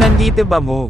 Nandito ba mo?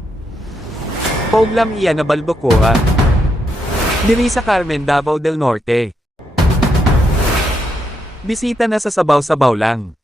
Poglam iyan na Balbacoa. Diri sa Carmen, Davao del Norte. Bisita na sa sabaw-sabaw lang.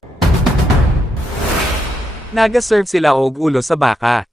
Naga-serve sila og ulo sa baka.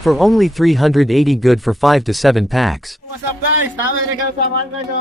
For only 380 good for 5 to 7 packs. What's up guys? Tama na kayo sa mga kayo.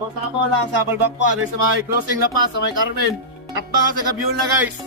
Posako lang sa Balbacoa, sa may closing lapas, sa may Carmen. At baka sa Gabiula guys.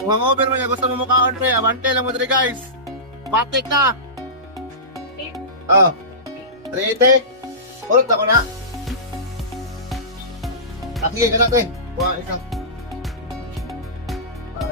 Kung hangover mo niya, gusto mo mukhaon pre, abante lang mo dito guys. Batik na! Oh, 380. Ulot ako na. Sige ka natin. Kuha isang.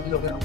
Nilog na ako.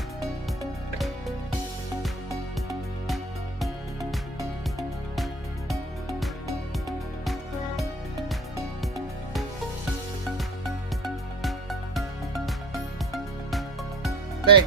Teh.